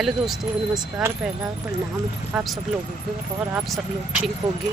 Hello दोस्तों, नमस्कार। पहला प्रणाम आप सब लोगों को, और आप सब लोग ठीक होंगे।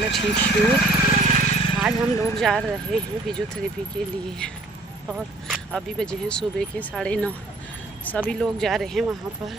मैं ठीक हूँ। आज हम लोग जा रहे हैं फिजियोथेरेपी के लिए, और अभी बजे हैं सुबह के 9:30। सभी लोग जा रहे हैं वहाँ पर,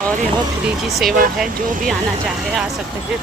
और यह फ्री की सेवा है। जो भी आना चाहे आ सकते हैं।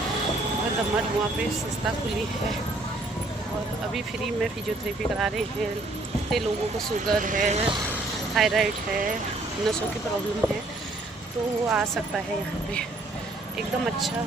और दमन वहाँ पे संस्था खुली है, और अभी फ्री में फिजियोथेरेपी करा रहे हैं। कितने लोगों को शुगर है, थायराइड है, नसों की प्रॉब्लम है, तो वो आ सकता है यहाँ पे। एकदम अच्छा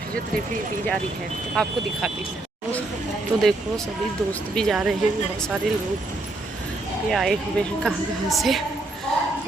फिजियोथेरेपी दी जा रही है। तो आपको दिखाती हूँ। तो देखो, सभी दोस्त भी जा रहे हैं। बहुत सारे लोग ये आए हुए हैं कहाँ से,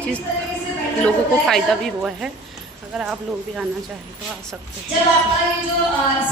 जिस लोगों को फ़ायदा भी हुआ है। अगर आप लोग भी आना चाहें तो आ सकते हैं। जब आपका ये जो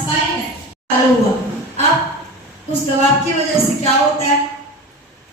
स्पाइन है चालू हुआ, अब उस दबाव की वजह से क्या होता है,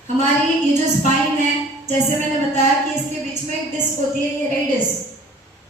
हमारी ये जो स्पाइन है, जैसे मैंने बताया कि इसके बीच में एक डिस्क होती है, ये रही डिस्क,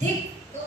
ठीक। तो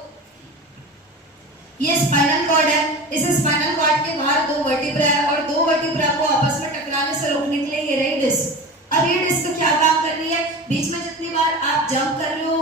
ये स्पाइनल कॉर्ड है। इस स्पाइनल कॉर्ड के बाहर 2 वर्टिब्रा है, और 2 वर्टिब्रा को आपस में टकराने से रोकने के लिए ये रही डिस्क। अब ये डिस्क क्या काम कर रही है, बीच में जितनी बार आप जंप कर रहे हो,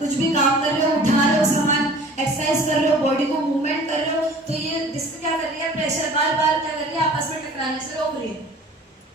कुछ भी काम कर रहे हो, उठा रहे हो सामान, एक्सरसाइज कर रहे हो, बॉडी को मूवमेंट कर रहे हो, तो ये डिस्क क्या कर रही है, प्रेशर बार बार क्या कर रही है, आपस में टकराने से रोक रही है।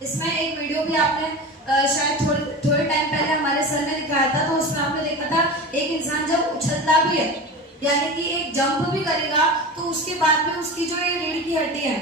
इसमें एक वीडियो भी आपने शायद थोड़े टाइम पहले हमारे सर ने दिखाया था, तो उसमें आपने देखा था एक इंसान जब उछलता भी है, यानी कि एक जंप भी करेगा, तो उसके बाद में उसकी जो ये रीढ़ की हड्डी है,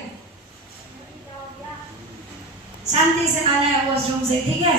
शांति से आना है वॉशरूम से, ठीक है।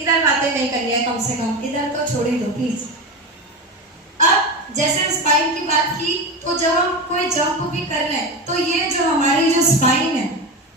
इधर बातें नहीं करनी है, कम से कम इधर तो छोड़ ही दो प्लीज। अब जैसे स्पाइन की बात की, तो जब हम कोई जंप भी कर रहे हैं, तो ये जो हमारी जो स्पाइन है,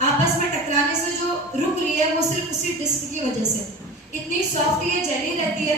आपस में टकराने से जो रुक रही है, वो सिर्फ उसी डिस्क की वजह से। इतनी सॉफ्ट ये जेली रहती है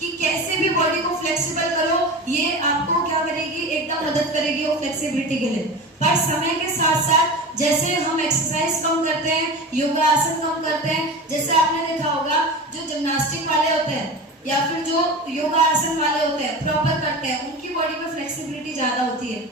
कि कैसे भी बॉडी को फ्लेक्सिबल करो, ये आपको क्या करेगी, एकदम मदद करेगी वो फ्लेक्सिबिलिटी के लिए। पर समय के साथ साथ जैसे हम एक्सरसाइज कम करते हैं, योगा आसन कम करते हैं, जैसे आपने देखा होगा जो जिम्नास्टिक वाले होते हैं या फिर जो योगा आसन वाले होते हैं, प्रॉपर करते हैं, उनकी बॉडी में फ्लेक्सिबिलिटी ज्यादा होती है।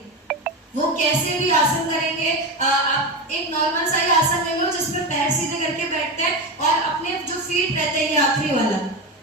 वो कैसे भी आसन करेंगे, आप एक नॉर्मल सा ही आसन ले लो जिसमें पैर सीधे करके बैठते हैं, और अपने जो फीट रहते हैं, ये आखिरी वाला,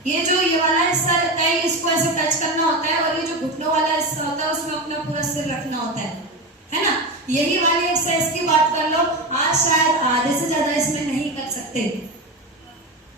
ये जो ये वाला हिस्सा रहता है, इसको ऐसे टच करना होता है, और ये जो घुटनों वाला हिस्सा होता है, उसमें अपना पूरा सिर रखना होता है ना। यही वाली एक्सरसाइज की बात कर लो, आज शायद आधे से ज्यादा इसमें नहीं कर सकते।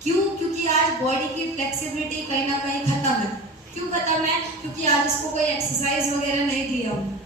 क्यों? क्योंकि आज बॉडी की फ्लेक्सिबिलिटी कहीं ना कहीं खत्म है। क्यों खत्म है? क्योंकि आज इसको कोई एक्सरसाइज वगैरह नहीं दिया हमने,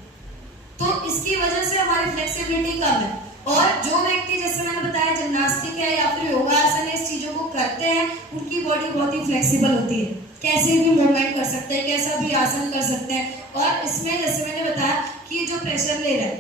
तो इसकी वजह से हमारी फ्लेक्सिबिलिटी कम है। और जो व्यक्ति, जैसे मैंने बताया, जिम्नास्टिक है या फिर योगा आसन, इस चीजों को करते हैं, उनकी बॉडी बहुत ही फ्लेक्सिबल होती है, कैसे भी मूवमेंट कर सकते हैं, कैसा भी आसन कर सकते हैं। और इसमें जैसे मैंने बताया कि जो प्रेशर ले रहा है,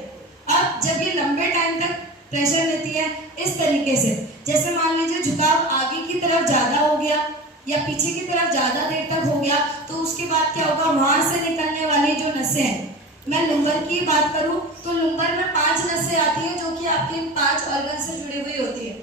अब जब ये लंबे टाइम तक प्रेशर लेती है इस तरीके से, जैसे मान लीजिए झुकाव आगे की तरफ ज्यादा हो गया या पीछे की तरफ ज्यादा देर तक हो गया, तो उसके बाद क्या होगा, वहां से निकलने वाली जो नसें हैं, मैं लुम्बर की बात करूं तो लुम्बर में 5 नसें आती है, जो कि आपके 5 ऑर्गन से जुड़ी हुई होती है,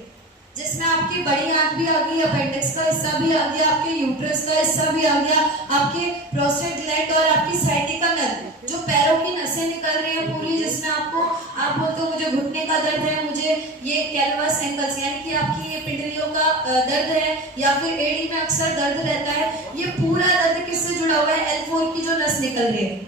जिसमें आपकी बड़ी आंत भी आ गई, अपेंडिक्स का हिस्सा भी आ गया, आपके यूट्रस का हिस्सा भी आ गया, आपके प्रोस्टेट ग्लैंड और आपकी साइटिका नर्व, जो पैरों की नसें निकल रही है पूरी, जिसमें आपको, आप बोलते हो मुझे घुटने का दर्द है, मुझे ये कैलवस एंकल्स, यानी कि आपकी ये पिंडलियों का दर्द है, या फिर एड़ी में अक्सर दर्द रहता है, ये पूरा दर्द किससे जुड़ा हुआ है, L4 की जो नस निकल रही है।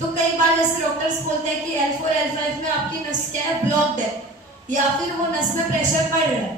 तो कई बार जैसे डॉक्टर्स बोलते हैं कि L4 L5 में आपकी नस क्या है, ब्लॉक्ड है, या फिर वो नस में प्रेशर पड़ रहा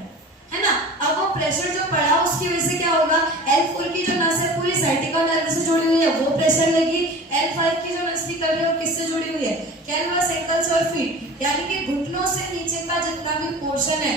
है ना। अब वो प्रेशर जो पड़ा, उसकी वजह से क्या होगा, L4 की जो नस है पूरी साइटिका नर्व से जुड़ी हुई है, वो प्रेशर लगी। L5 की जो नस निकल रही है, वो किससे जुड़ी हुई है, कैलवस एंकल्स और फीट, यानी कि घुटनों से नीचे का जितना भी पोर्शन है,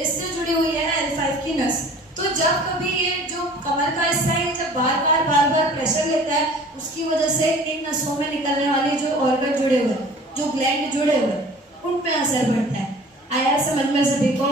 इससे जुड़ी हुई है L5 की नस। तो जब कभी ये जो कमर का हिस्सा है, जब बार बार प्रेशर लेता है, उसकी वजह से इन नसों में निकलने वाले जो ऑर्गन जुड़े हुए, जो ग्लैंड जुड़े हुए, उन पे असर पड़ता है। आया समझ में सभी को?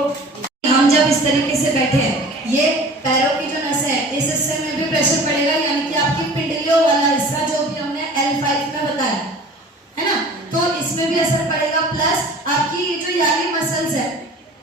हम जब इस तरीके से बैठे हैं, ये पैरों की जो नसें है, इस हिस्से में भी प्रेशर पड़ेगा, यानी कि आपकी पिंडलियों वाला हिस्सा, जो भी हमने L5 में बताया है ना, तो इसमें भी असर पड़ेगा। प्लस आपकी जो याली मसल्स है,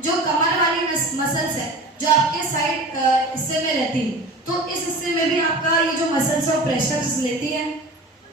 जो कमर वाली मसल्स है, जो आपके साइड हिस्से में रहती है, तो इस हिस्से में भी आपका ये जो मसल्स और प्रेशर लेती है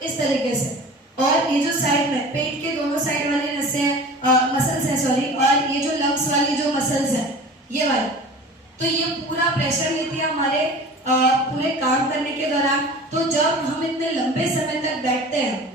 इस तरीके से। और ये जो साइड में पेट के दोनों साइड वाली नसें हैं, मसल्स हैं सॉरी, और ये जो लंग्स वाली जो मसल्स है, ये वाली, तो ये पूरा प्रेशर लेती है हमारे पूरे काम करने के दौरान। तो जब हम इतने लंबे समय तक बैठते हैं,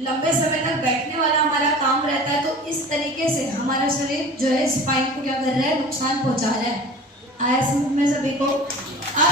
लंबे समय तक बैठने वाला हमारा काम रहता है, तो इस तरीके से हमारा शरीर जो है स्पाइन को क्या कर रहा है, नुकसान पहुंचा रहा है। आया समझ में सभी को? अब